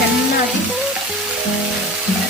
ಚೆನ್ನಾಗಿ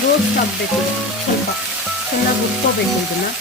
ರೋಸ್ಟ್ ಆಗಬೇಕು. ಸ್ವಲ್ಪ ಚೆನ್ನಾಗಿ ಹುರ್ಕೋಬೇಕು ಇದನ್ನು.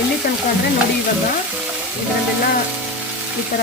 ಎಲ್ಲಿ ತನಕ ಅಂದರೆ ನೋಡಿ, ಇವಾಗ ಇದರಲ್ಲೆಲ್ಲ ಈ ಥರ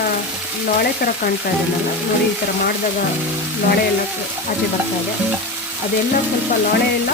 ಲೋಳೆ ಥರ ಕಾಣ್ತಾ ಇದೆನಲ್ಲ ನೋಡಿ, ಈ ಥರ ಮಾಡಿದಾಗ ಲೋಳೆ ಎಲ್ಲ ಆಚೆ ಬರ್ತಾ ಇದೆ. ಅದೆಲ್ಲ ಸ್ವಲ್ಪ ಲೋಳೆ ಎಲ್ಲ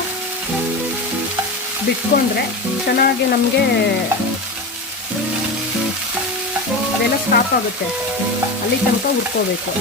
ಬಿಟ್ಕೊಂಡ್ರೆ ಚೆನ್ನಾಗಿ ನಮಗೆ ಅದೆಲ್ಲ ಸ್ಟಾಪ್ ಆಗುತ್ತೆ. ಅಲ್ಲಿ ತನಕ ಹುರ್ಕೋಬೇಕು.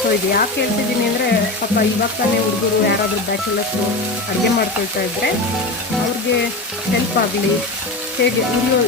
ಸೊ ಇದು ಯಾಕೆ ಹೇಳ್ತಿದ್ದೀನಿ ಅಂದರೆ, ಪಾಪ ಇವಾಗ ತಾನೇ ಹುಡುಗರು ಯಾರಾದರೂ ಬ್ಯಾಚುಲರ್ಸು ಅಡುಗೆ ಮಾಡ್ಕೊಳ್ತಾ ಇದ್ದರೆ ಅವ್ರಿಗೆ ಹೆಲ್ಪ್ ಆಗಲಿ, ಹೇಗೆ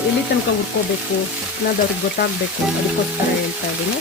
ಎಲ್ಲಿ ತನಕ ಹುರ್ಕೋಬೇಕು ಅನ್ನೋದು ಅವ್ರಿಗೆ ಗೊತ್ತಾಗಬೇಕು. ಅದಕ್ಕೋಸ್ಕರ ಹೇಳ್ತಾ ಇದ್ದೀನಿ.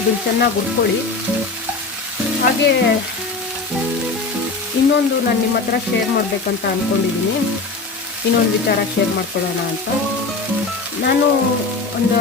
ಇದನ್ನು ಚೆನ್ನಾಗಿ ಹುರ್ಕೊಳ್ಳಿ. ಹಾಗೆ ಇನ್ನೊಂದು ನಾನು ನಿಮ್ಮ ಹತ್ರ ಶೇರ್ ಮಾಡಬೇಕಂತ ಅಂದ್ಕೊಂಡಿದ್ದೀನಿ. ಇನ್ನೊಂದು ವಿಚಾರ ಶೇರ್ ಮಾಡ್ಕೊಳ್ಳೋಣ ಅಂತ. ನಾನು ಒಂದು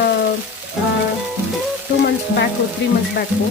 2 months back 3 months back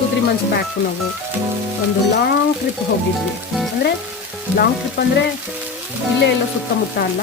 2-3 months back ನಾವು ಒಂದು ಲಾಂಗ್ ಟ್ರಿಪ್ ಹೋಗಿದ್ವಿ. ಅಂದರೆ ಲಾಂಗ್ ಟ್ರಿಪ್ ಅಂದರೆ ಇಲ್ಲೇ ಎಲ್ಲ ಸುತ್ತಮುತ್ತ ಅಲ್ಲ,